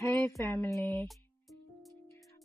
Hey family,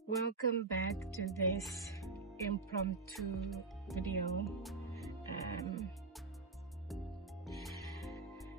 welcome back to this impromptu video.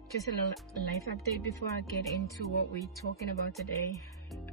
Just a life update before I get into what we're talking about today.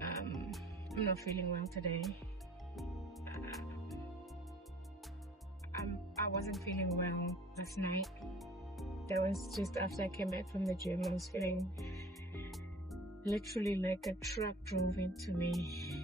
I'm not feeling well today. I wasn't feeling well last night. That was just after I came back from the gym. I was feeling literally like a truck drove into me.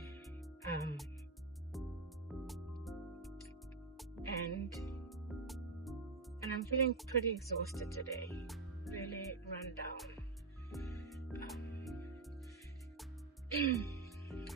And I'm feeling pretty exhausted today, really run down.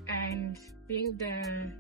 And being the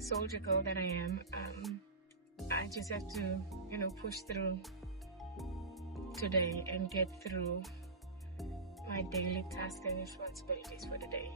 soldier girl that I am, I just have to, push through today and get through my daily tasks and responsibilities for the day.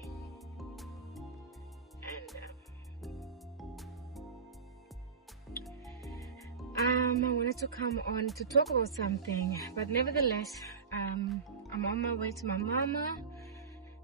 And I wanted to come on to talk about something, but nevertheless, I'm on my way to my mama.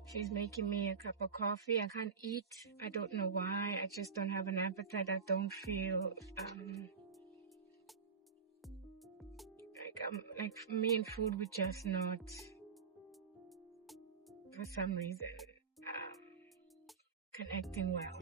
She's making me a cup of coffee. I can't eat. I don't know why. I just don't have an appetite. I don't feel like me and food would just not, for some reason, connecting well.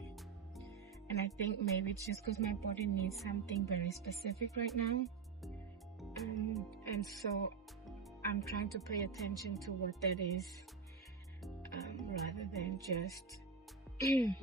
And I think maybe it's just because my body needs something very specific right now. And so I'm trying to pay attention to what that is, rather than just be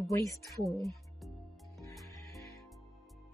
wasteful.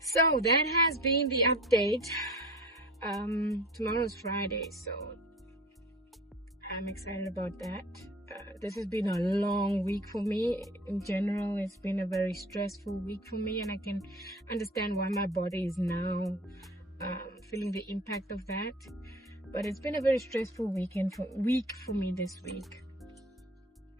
So that has been the update. Tomorrow's Friday, so I'm excited about that. This has been a long week for me. In general, it's been a very stressful week for me, and I can understand why my body is now feeling the impact of that. But it's been a very stressful week for me this week.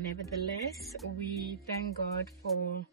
Nevertheless, we thank God for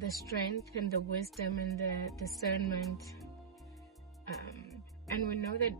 the strength and the wisdom and the discernment. And we know that,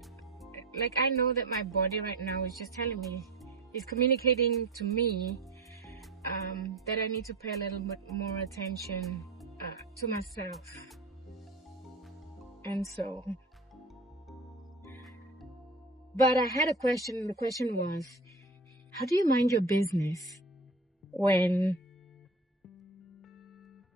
I know that my body right now is just telling me, is communicating to me that I need to pay a little bit more attention to myself. And so, but I had a question, and the question was, how do you mind your business when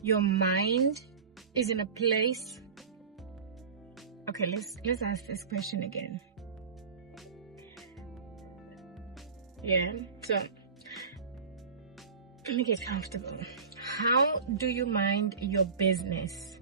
your mind is in a place? Okay, let's ask this question again. Yeah, so let me get comfortable. How do you mind your business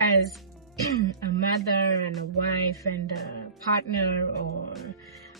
as a mother and a wife and a partner, or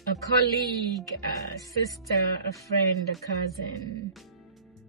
a colleague, a sister, a friend, a cousin,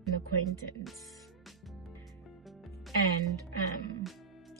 an acquaintance? And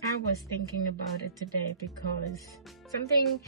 I was thinking about it today because something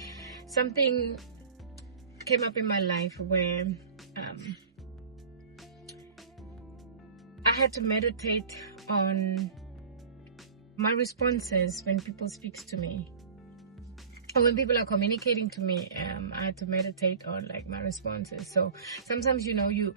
came up in my life where I had to meditate on my responses when people speak to me, or when people are communicating to me. I had to meditate on my responses. So sometimes you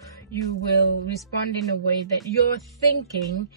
will respond in a way that you're thinking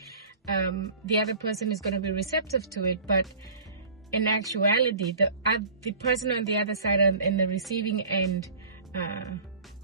the other person is going to be receptive to it, but in actuality, the person on the other side and the receiving end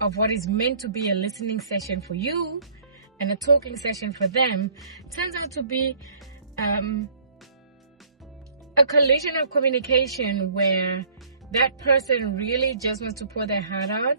of what is meant to be a listening session for you and a talking session for them turns out to be a collision of communication where that person really just wants to pour their heart out,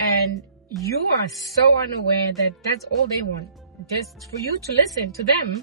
and you are so unaware that that's all they want, just for you to listen to them,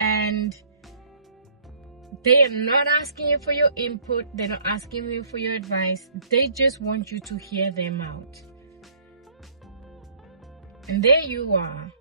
and they are not asking you for your input, they're not asking you for your advice, they just want you to hear them out. And there you are,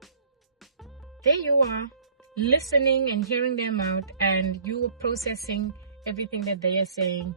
listening and hearing them out, and you are processing everything that they are saying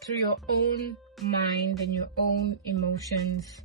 through your own mind and your own emotions.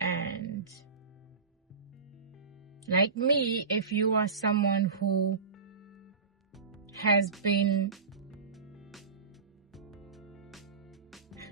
And like me, if you are someone who has been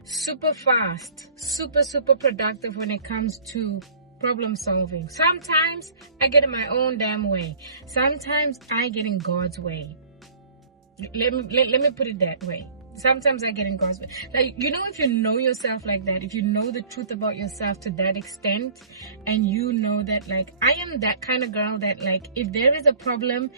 super fast, super productive when it comes to problem solving. Sometimes I get in my own damn way. Sometimes I get in God's way. Let me put it that way. Sometimes I get in God's way. Like, you know, if you know yourself like that, if you know the truth about yourself to that extent, and you know that, like, I am that kind of girl that, like, if there is a problem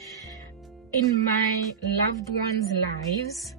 in my loved ones' lives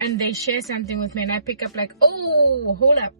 and they share something with me and I pick up like, oh, hold up,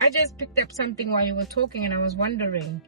I just picked up something while you were talking and I was wondering,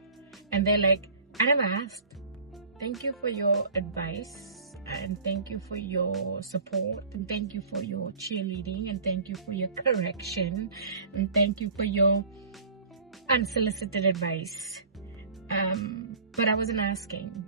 and they're like, I never asked. Thank you for your advice, and thank you for your support, and thank you for your cheerleading, and thank you for your correction, and thank you for your unsolicited advice. But I wasn't asking.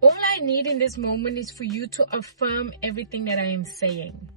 All I need in this moment is for you to affirm everything that I am saying.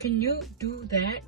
Can you do that?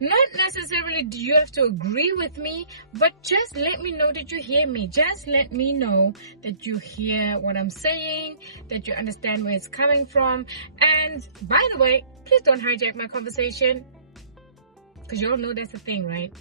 Not necessarily do you have to agree with me, but just let me know that you hear me. Just let me know that you hear what I'm saying, that you understand where it's coming from. And by the way, please don't hijack my conversation, because you all know that's the thing, right?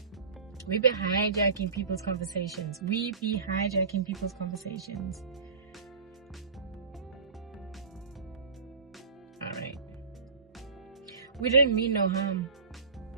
We be hijacking people's conversations. We be hijacking people's conversations. All right. We didn't mean no harm.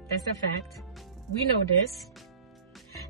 That's a fact. We know this.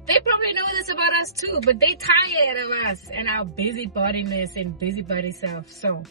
They probably know this about us too, but they tired of us and our busybodiness and busybody self. So,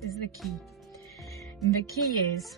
this is the key. And the key is,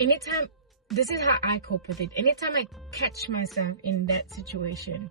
anytime, this is how I cope with it. Anytime I catch myself in that situation,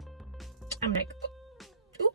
I'm like, ooh,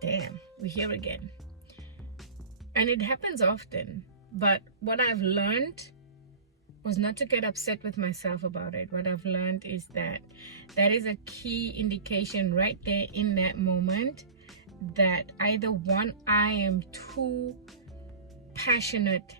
damn, we're here again. And it happens often. But what I've learned was not to get upset with myself about it. What I've learned is that that is a key indication right there in that moment that either one, I am too passionate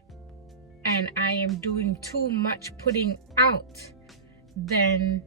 and I am doing too much putting out, than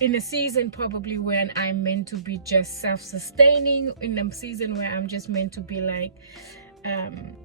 in a season probably when I'm meant to be just self-sustaining, in a season where I'm just meant to be like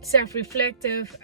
self-reflective,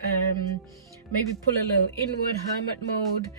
maybe pull a little inward hermit mode.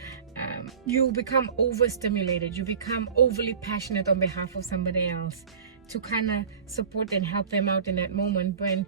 You become overstimulated, you become overly passionate on behalf of somebody else to kind of support and help them out in that moment, when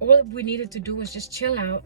all we needed to do was just chill out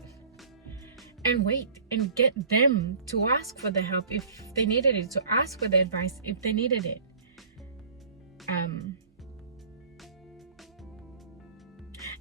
and wait and get them to ask for the help if they needed it, to ask for the advice if they needed it.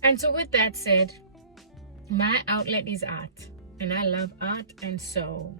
And so with that said, my outlet is art, and I love art. And so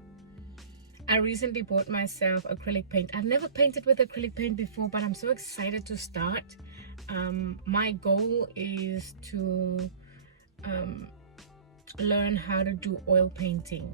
I recently bought myself acrylic paint. I've never painted with acrylic paint before, but I'm so excited to start. My goal is to learn how to do oil painting.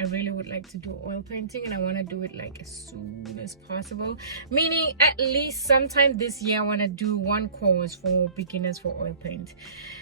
I really would like to do oil painting, and I want to do it like as soon as possible, meaning at least sometime this year I want to do one course for beginners for oil paint.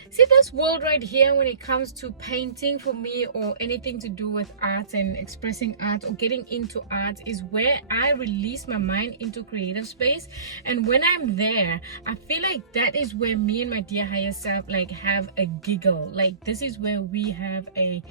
See, this world right here, when it comes to painting for me, or anything to do with art and expressing art or getting into art, is where I release my mind into creative space. And when I'm there, I feel like that is where me and my dear higher self like have a giggle. Like, this is where we have a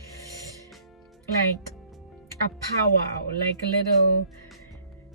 powwow, like a little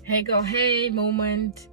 hey go hey moment.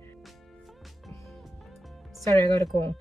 Sorry, I gotta go.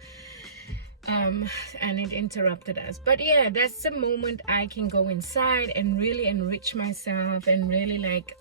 And it interrupted us. But yeah, that's the moment I can go inside and really enrich myself and really like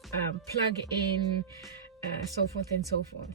plug in, so forth and so forth.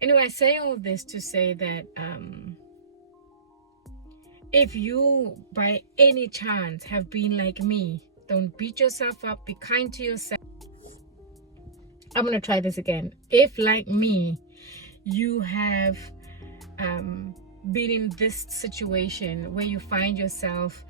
Anyway, I say all this to say that if you by any chance have been like me, don't beat yourself up, be kind to yourself. I'm gonna try this again. If like me, you have been in this situation where you find yourself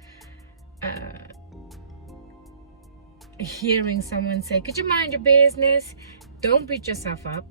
hearing someone say, could you mind your business? Don't beat yourself up,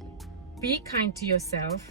be kind to yourself,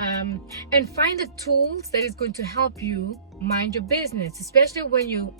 and find the tools that is going to help you mind your business, especially when you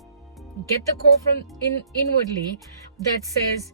get the call from inwardly that says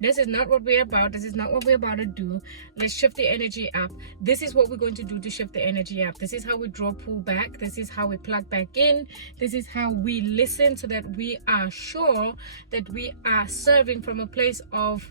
This is not what we're about. This is not what we're about to do. Let's shift the energy up. This is what we're going to do to shift the energy up. This is how we draw pull back. This is how we plug back in. This is how we listen so that we are sure that we are serving from a place of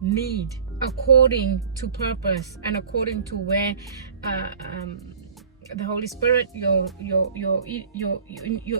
need, according to purpose and according to where the Holy Spirit, your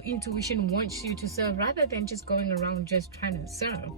intuition wants you to serve, rather than just going around just trying to serve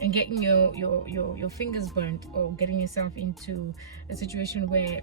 and getting your fingers burnt, or getting yourself into a situation where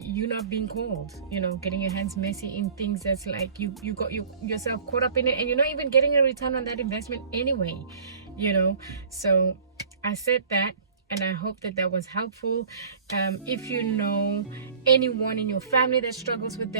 you're not being called, getting your hands messy in things that's like you got yourself caught up in it, and you're not even getting a return on that investment anyway. So I said that, and I hope that was helpful. If you know anyone in your family that struggles with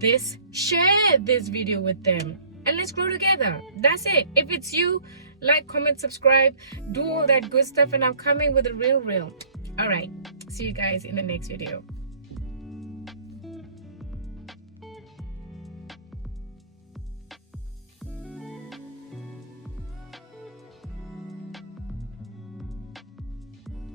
this, share this video with them and let's grow together. That's it. If it's you, like, comment, subscribe, do all that good stuff, and I'm coming with a real. All right, see you guys in the next video.